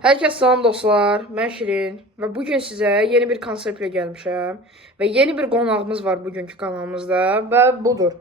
Herkese salam dostlar, mən Şirin və bugün sizə yeni bir konseptlə gəlmişəm və yeni bir qonağımız var bugünkü kanalımızda və budur.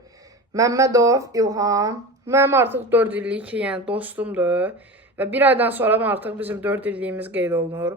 Məmmədov İlham, mənim artıq 4 illik yəni dostumdur və bir aydan sonra artıq bizim 4 illiyimiz qeyd olunur.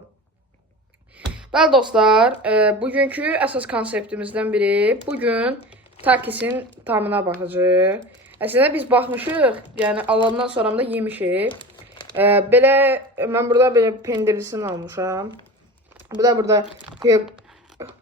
Bəli dostlar, bugünkü əsas konseptimizdən biri bugün takisin tamına baxacağıq. Əslində biz baxmışıq, yəni alandan sonra da yemişik. Belə mən burada belə pendirlisini almışam. Bu da burada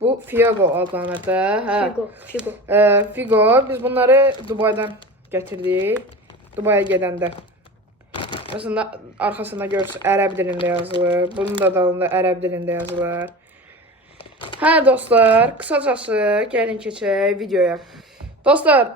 bu Figo adlanır da. Hə. Figo. Biz bunları Dubaydan gətirdik. Dubaya gedəndə. Aslında arxasında görürsünüz ərəb dilində yazılır. Bunun da dalında ərəb dilində yazılır. Hə dostlar, qısacası gəlin keçək videoya. Dostlar,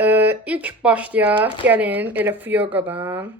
ilk başlayaq. Gəlin elə Figo'dan.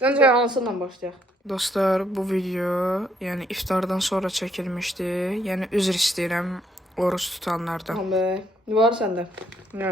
Səncə hansından başlayaq? Dostlar, bu video yəni iftardan sonra çəkilmişdi. Yəni üzr istəyirəm oruç tutanlardan. Nə var səndə? Nə?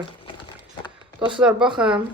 Dostlar, baxın.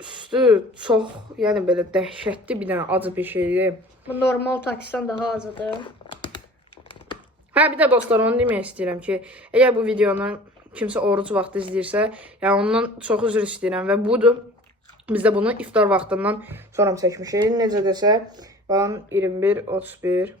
Üstü çox, yəni belə dəhşətli bir dənə acı bir şeydir. Bu normal takisdən daha azıdır. Hə, bir də dostlar, onu demək istəyirəm ki, əgər bu videonu kimsə oruc vaxtı izləyirsə, yəni ondan çox üzr istəyirəm və budur. Biz də bunu iftar vaxtından sonra çəkmişik. Necə desək, 21, 31.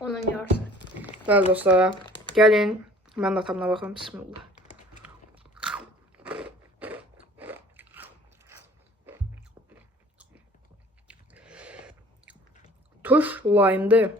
Onun yarısı. Bəli dostlar, gəlin. Mən də tamına baxım. Bismillah. Tuş lime'dır.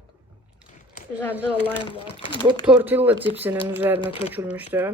Üzərdə də lime var. Bu tortilla cipsinin üzərinə tökülmüşdü.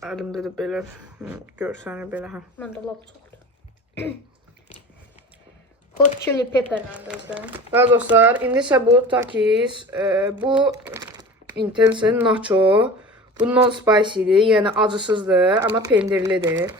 Əlimdə də belə görsənir belə. Məndə lap çoxdur. Hot chili pepperlə özdə. Bəli dostlar, indi isə bu takis, bu intense nacho, bu non-spicy'dir, yəni acısızdır, amma pendirlidir.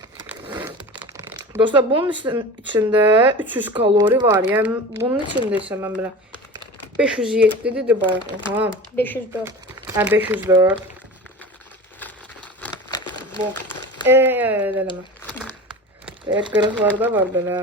Dostlar, bunun içində 300 kalori var, yəni bunun içində isə mən belə 507-dir bayaq. Aha. 504. Hə, 504. Bu, eləmə. Qırıqlar da var belə.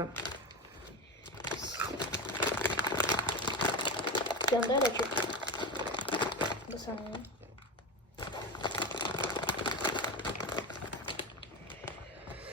Yanda elə ki. Bu saniyə.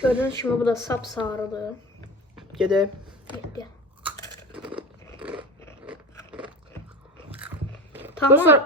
Gördüğünüz kimi bu da sapsarıdır. Gedək. Yedi. Tamam. Dostlar,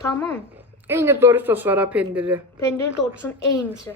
Tamam. eyni Doritos var ha, pendiri. Pendir doğrusun eynisi.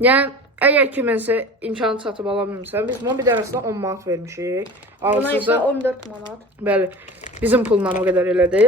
Yəni, əgər kiminsə imkanı çatıb ala bilmirsə, biz buna bir dənəsinə 10 manat vermişik. Buna isə 14 manat. Bəli, bizim pulla o qədər elədi.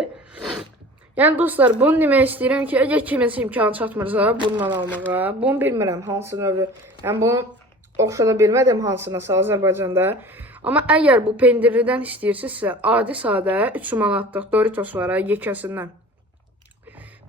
Yəni dostlar, bunu demək istəyirəm ki, əgər kiminsə imkanı çatmırsa, bununla almağa. Bunu bilmirəm hansı növü. Yəni bunu oxşada bilmədim hansınasa Azərbaycanda. Amma əgər bu pendirlidən istəyirsinizsə, adi sadə 3 manatlıq Doritos var ha, yekəsindən.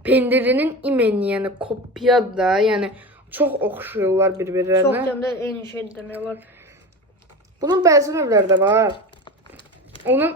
Pendirlinin imeni, yəni kopyadır da, yəni çox oxşuyurlar bir-birlərinə. Çox demdə eyni şey demək olar. Bunun bəzi növləri də var. Onu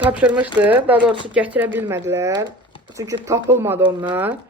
tapşırmışdı, daha doğrusu gətirə bilmədilər. Çünki tapılmadı ondan.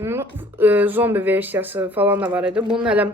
Onun zombi versiyası falan da var idi. Bunun hələ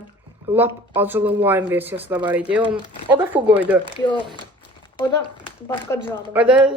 lap acılı lime versiyası da var idi. O da Fugo'ydu. Yox. O da başqa cüradı O var. da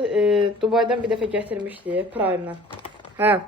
Dubaydan bir dəfə gətirmişdi Prime'dan. Hə.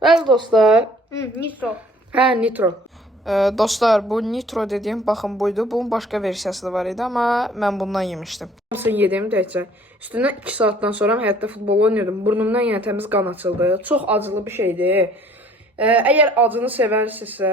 Bəli dostlar. Nitro. Hə, Nitro. Dostlar, bu Nitro dediyim, baxın buydu. Bunun başqa versiyası da var idi, amma mən bundan yemişdim. Hamısını yedim təkcə. Üstündən 2 saatdan sonra həyatda futbol oynuyordum. Burnumdan yenə təmiz qan açıldı. Çox acılı bir şeydir. Əgər acını sevərsinizsə,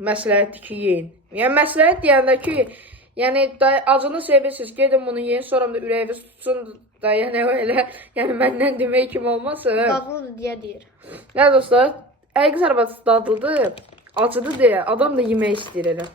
məsləhətdir ki, yeyin. Yəni, məsləhət deyəndə ki, yəni, acını sevirsiniz, gedin bunu yeyin, sonra da ürəyiniz tutsun da, yəni, elə, yəni, məndən demək kimi olmasın. Dadlıdır deyə deyir. Nə dostlar, əgər zərbəti dadlıdır, acıdır deyə, adam da yemək istəyir elə.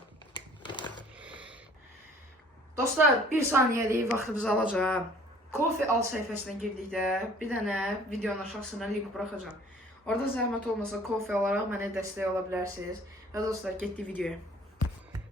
Dostlar, bir saniyəlik vaxtımızı alacağım. Coffee Al səhifəsinə girdikdə bir dənə videonun aşağısına link buraxacağım. Orada zəhmət olmasa Coffee alaraq mənə dəstək ola bilərsiniz. Və dostlar, getdik videoya.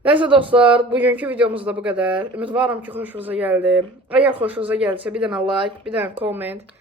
Nəysə dostlar, bugünkü videomuz da bu qədər. Ümidvaram ki, xoşunuza gəldi. Əgər xoşunuza gəlsə, bir dənə like, bir dənə comment.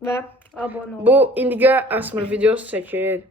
Və abunə olun. Bu indigo əsmir videosu çəkir.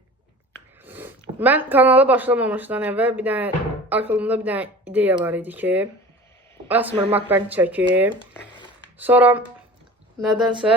Mən kanala başlamamışdan əvvəl bir dənə aklımda bir dənə ideya var idi ki, Asmır mukbang çəkim. Sonra nədənsə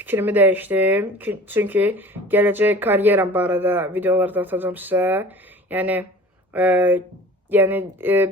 fikrimi dəyişdim. Çünki gələcək karyeram barədə videolar da atacağım sizə. Yəni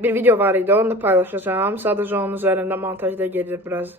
bir video var idi, onu da paylaşacağım. Sadəcə onun üzərində montajda gedir biraz.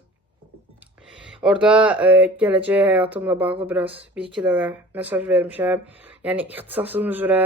Orada gələcək həyatımla bağlı biraz bir-iki dənə mesaj vermişəm. Yəni ixtisasım üzrə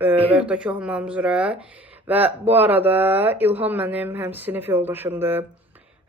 və ya da ki, oxumam üzrə. Və bu arada İlham mənim həm sinif yoldaşımdır,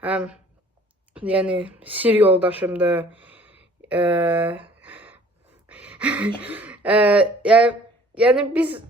həm yəni sir yoldaşımdır. Yəni biz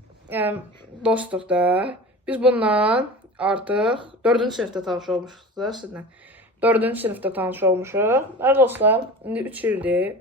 dostuq da. Biz bundan artıq 4-cü sinifdə tanış olmuşuq da sizlə. 4-cü sinifdə tanış olmuşuq. Dostlar, indi 3 ildir.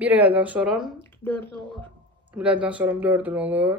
Bir ildən sonra 4 olur. bir ildən sonra 4 il olur.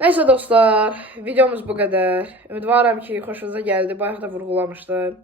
Nəysə dostlar, videomuz bu qədər. Ümidvaram ki, xoşunuza gəldi. Bayaq da vurğulamışdım.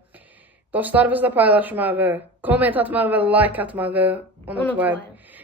Dostlarınızla paylaşmağı, komment atmağı və like atmağı unutmayın.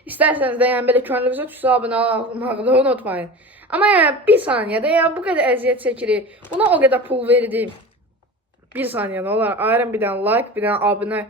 İstərseniz də yəni belə könlünüzə düşsə abunə olmağı da unutmayın. Amma yəni bir saniyədə yəni bu qədər əziyyət çəkirik. Buna o qədər pul verdim. Bir saniyə nə olar? Ayırın bir dənə like, bir dənə abunə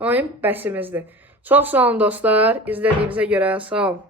olun, bəsimizdir. Çox sağ olun dostlar. İzlədiyinizə görə sağ olun.